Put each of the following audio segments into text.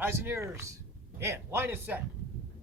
eyes and ears, and line is set.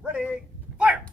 Ready, fire!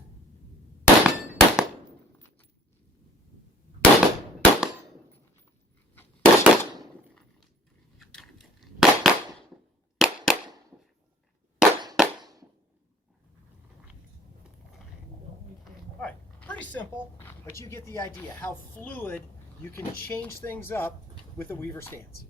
All right, pretty simple, but you get the idea how fluid you can change things up with the Weaver stance.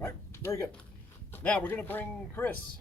All right, very good. Now we're going to bring Chris.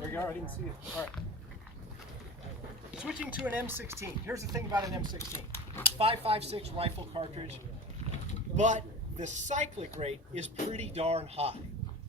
There you go, I didn't see it. All right. Switching to an M16. Here's the thing about an M16. 5.56 rifle cartridge, but the cyclic rate is pretty darn high.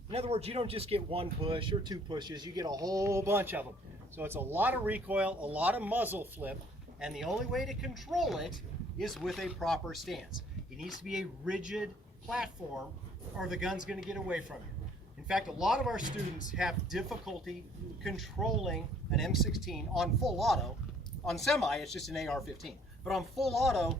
In other words, you don't just get one push or two pushes, you get a whole bunch of them. So it's a lot of recoil, a lot of muzzle flip, and the only way to control it is with a proper stance. It needs to be a rigid platform or the gun's going to get away from you. In fact, a lot of our students have difficulty controlling an M16 on full auto. On semi, it's just an AR-15. But on full auto,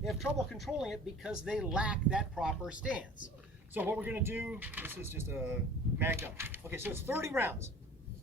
they have trouble controlling it because they lack that proper stance. So what we're going to do, this is just a mag dump. Okay, so it's 30 rounds.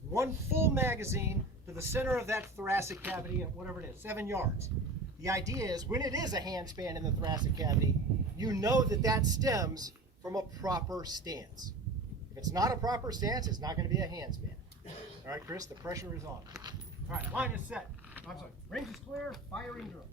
One full magazine to the center of that thoracic cavity at whatever it is, 7 yards. The idea is when it is a handspan in the thoracic cavity, you know that that stems from a proper stance. If it's not a proper stance, it's not going to be a handspan. All right, Chris, the pressure is on. All right, line is set. I'm sorry, range is clear, firing drill.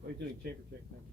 What are you doing, chamber check next?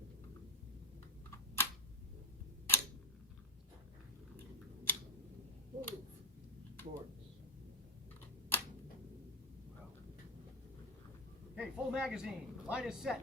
Okay, full magazine. Line is set.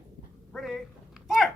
Ready, fire!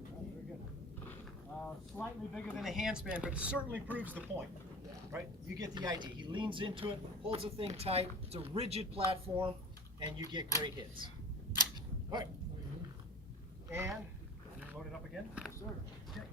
Very good. Slightly bigger than a handspan, but it certainly proves the point. Right? You get the idea. He leans into it, holds the thing tight. It's a rigid platform, and you get great hits. All right. And load it up again. Yes, sir. Okay.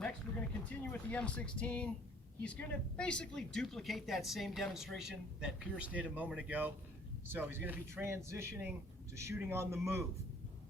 Next, we're going to continue with the M16. He's going to basically duplicate that same demonstration that Pierce did a moment ago. So he's going to be transitioning to shooting on the move.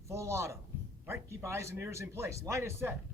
Full auto. All right, keep eyes and ears in place. Line is set.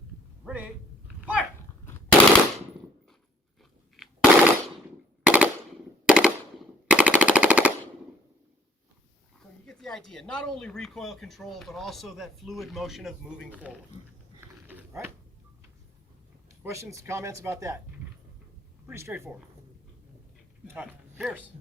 Ready, fire! So you get the idea. Not only recoil control, but also that fluid motion of moving forward. All right? Questions, comments about that? Pretty straightforward. All right, Pierce.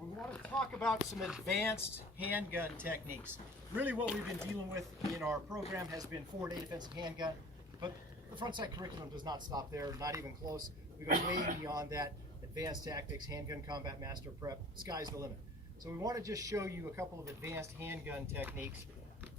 We want to talk about some advanced handgun techniques. Really what we've been dealing with in our program has been four-day defensive handgun, but the front sight curriculum does not stop there, not even close. We go way beyond that. Advanced tactics, handgun combat master prep, sky's the limit. So we want to just show you a couple of advanced handgun techniques.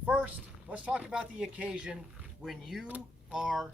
First, let's talk about the occasion when you are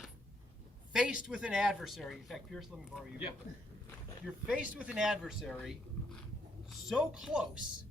faced with an adversary. In fact, Pierce, let me borrow you. Yeah. You're faced with an adversary so close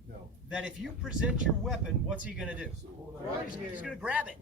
that if you present your weapon, what's he going to do? He's going to grab it.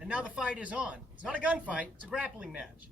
And now the fight is on. It's not a gunfight, it's a grappling match.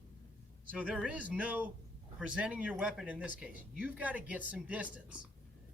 So there is no presenting your weapon in this case. You've got to get some distance.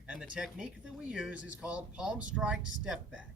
And the technique that we use is called palm strike step back.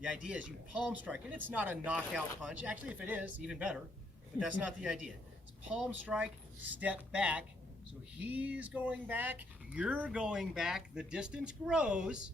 The idea is you palm strike, and it's not a knockout punch. Actually, if it is, even better. But that's not the idea. It's palm strike, step back. So he's going back, you're going back, the distance grows.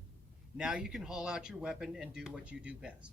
Now you can haul out your weapon and do what you do best.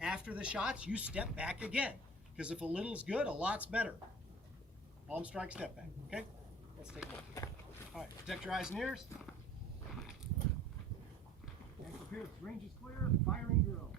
After the shots, you step back again. Because if a little's good, a lot's better. Palm strike, step back, okay? Let's take a look. All right, protect your eyes and ears. Range is clear, firing drill.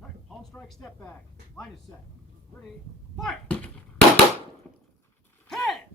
All right, palm strike, step back. Line is set. Ready, fire! Head!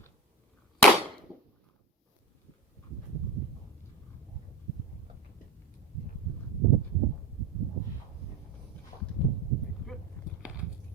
Good.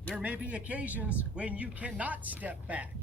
There may be occasions when you cannot step back.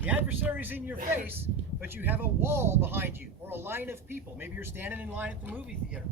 The adversary's in your face, but you have a wall behind you or a line of people. Maybe you're standing in line at the movie theater.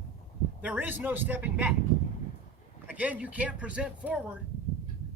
There is no stepping back. Again, you can't present forward.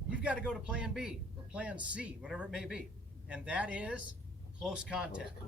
You've got to go to plan B or plan C, whatever it may be. And that is close contact.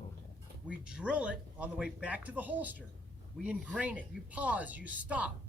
We drill it on the way back to the holster. We ingrain it. You pause, you stop.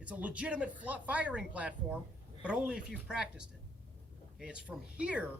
It's a legitimate firing platform, but only if you've practiced it. Okay, it's from here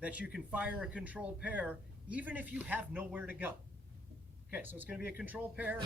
that you can fire a controlled pair, even if you have nowhere to go. Okay, so it's going to be a controlled pair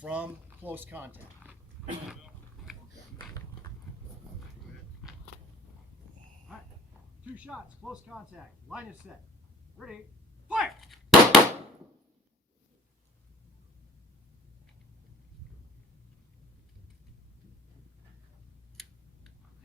from close contact. All right, 2 shots, close contact. Line is set. Ready, fire!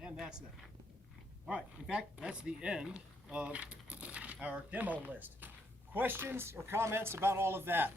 And that's that. All right, in fact, that's the end of our demo list. Questions or comments about all of that?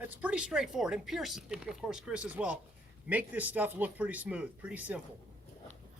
It's pretty straightforward. And Pierce, and of course Chris as well, make this stuff look pretty smooth, pretty simple.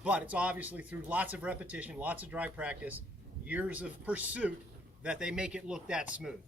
But it's obviously through lots of repetition, lots of dry practice, years of pursuit that they make it look that smooth.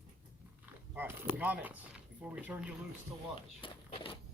All right, comments before we turn you loose to lunch.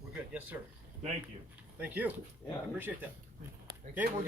We're good. Yes, sir. Thank you. Thank you. Yeah, I appreciate that. Okay, we're good.